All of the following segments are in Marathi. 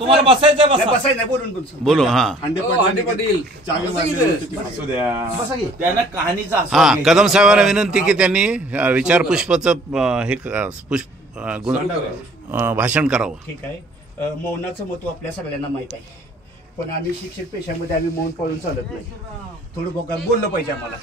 तुम्हाला बसायचंय बसा. बसायचं नाही, बोलून बोलू. हा हांडे पाटील त्यांना कहाणीचा हा कदम साहेबांना विनंती की त्यांनी विचार पुष्पाचं हे भाषण करावं. ठीक आहे. मौनाचं महत्व आपल्या सगळ्यांना माहीत आहे, पण आम्ही शिक्षक पेशामध्ये आम्ही मौन पाळून चालत नाही. थोडं बघा बोललं पाहिजे आम्हाला.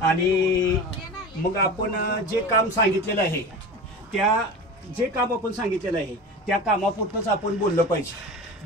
आणि मग आपण जे काम सांगितलेलं आहे त्या कामापुरतंच आपण बोललं पाहिजे.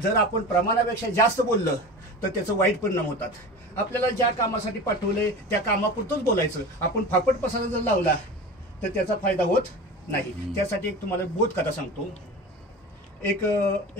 जर आपण प्रमाणापेक्षा जास्त बोललं तर त्याचं वाईट परिणाम होतात. आपल्याला ज्या कामासाठी पाठवलंय त्या कामापुरतंच बोलायचं. आपण फापट पसारा जर लावला तर त्याचा फायदा होत नाही. त्यासाठी एक तुम्हाला बोध कथा सांगतो. एक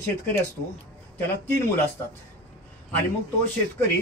शेतकरी असतो, त्याला 3 मुलं असतात. आणि मग तो शेतकरी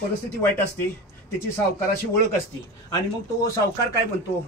परिस्थिती वाईट असते, त्याची सावकाराशी ओळख असते. आणि मग तो सावकार काय म्हणतो,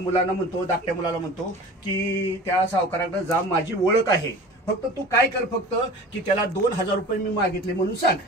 मुलांना म्हणतो, धाकट्या मुलाला म्हणतो की त्या सावकाराकडे जा, माझी ओळख आहे, फक्त तू काय कर, फक्त की त्याला 2000 रुपये मी मागितले म्हणून सांग.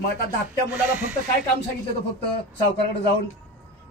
मग आता धाकट्या मुलाला फक्त काय काम सांगितलं, तर फक्त सावकाराकडे जाऊन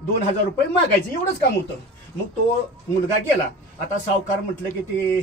2000 रुपये मागायचे, एवढंच काम होतं. मग तो मुलगा गेला. आता सावकार म्हटलं की ते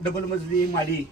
डबल मजली माडी,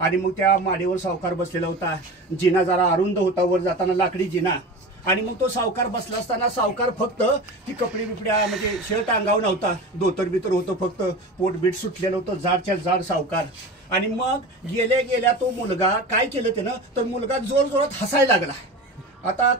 आणि मग त्या माडीवर सावकार बसलेला होता. जिना जरा अरुंद होता, वर जाताना लाकडी जिना. आणि मग तो सावकार बसला असताना सावकार फक्त ती कपडे बिपड्या म्हणजे शर्ट अंगावर नव्हता, धोतर बितर होतं, फक्त पोट बीट सुटलेलं होतं, जाडच्या जाड सावकार. आणि मग गेल्या तो मुलगा काय केलं त्यानं, तर मुलगा जोर जोरात हसायला लागला. आता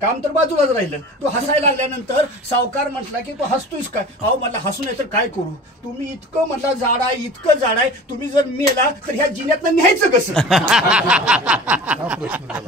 काम तर बाजूलाच राहिलं. तो हसायला लागल्यानंतर सावकार म्हटला की तू हसतोयस काय? अहो म्हटलं हसू नाही तर काय करू, तुम्ही इतकं म्हटलं जाड आहे, इतकं जाड आहे, तुम्ही जर मेला तर ह्या जिन्यातनं न्यायचं कसं?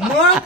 मग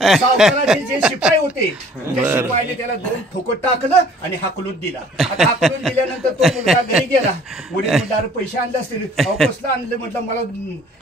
सावकाराचे जे शिपाई होते त्या शिपाईने त्याला 2 ठोकर टाकलं आणि हाकलून दिला. आता हाकलून दिल्यानंतर तो मुलगा घरी गेला. वडील म्हटलं पैसे आणले असतील. अहो कसलं आणलं? म्हटलं मला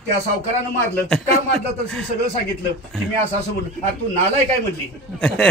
त्या सावकारानं मारलं. का मारलं तर सगळं सांगितलं की मी असं म्हणलं. अरे तू नालाय काय म्हणली.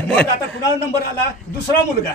मग आता कुणाला नंबर आला? दुसरा मुलगा.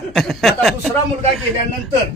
आता दुसरा मुलगा गेल्यानंतर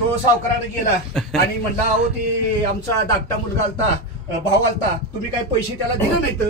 तो सावकाराने गेला आणि म्हणला अहो ते आमचा धाकटा मुलगा आलता, भाऊ आलता, तुम्ही काय पैसे त्याला दिले नाहीत?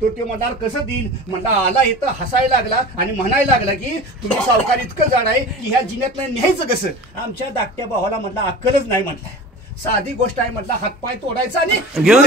तो ते म्हणणार कसं देईल? म्हणला आला इथं हसायला लागला आणि म्हणायला लागला की तुम्ही सावकार इतकं जाड आहे की ह्या जिन्यातनं न्यायचं कसं? आमच्या धाकट्या भावाला म्हटलं अक्कलच नाही. म्हटलं साधी गोष्ट आहे, म्हटलं हातपाय तोडायचा आणि घेऊन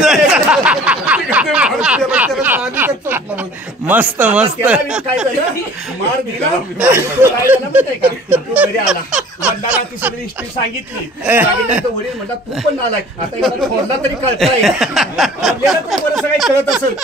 मस्त मस्त काय झालं, मार दिला. तो काय झाला माहितीये का, तो घरी आला, वडिलांना ती सगळी हिस्ट्री सांगितली. सांगितल्यानंतर वडील म्हणला तू पण आलाय, आता एकदा थोरला तरी कळताय, थोरल्याला पण बरंच काही कळत असेल.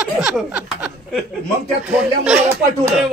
मग त्या थोरल्या मुलाला पाठवलं.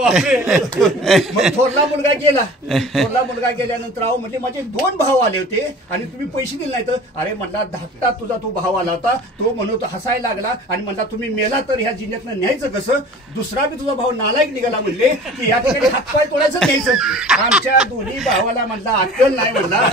मग थोरला मुलगा गेला. थोरला मुलगा गेल्यानंतर अहो म्हणजे माझे 2 भाऊ आले होते आणि तुम्ही पैसे दिले नाही तर? अरे म्हटला धाकटा तुझा तो भाव आला होता, तो म्हणून हसायला लागला आणि म्हणला तुम्ही मेला तर ह्या जिन्यातनं न्यायचं कसं? दुसरा बी तुझा भाऊ नालायक निघाला म्हणले की या ठिकाणी हातपाय तोडायचं न्यायचं. आमच्या दोन्ही भावाला म्हणला अक्कल नाही. म्हणला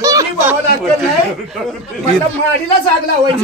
दोन्ही भावाला अक्कल नाही. म्हणला माडीला जाग लावायची.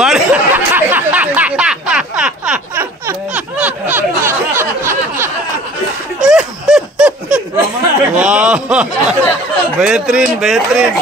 बेहतरीन बेहतरीन,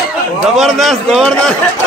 जबरदस्त जबरदस्त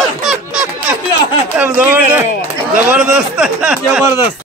जबरदस्त जबरदस्त.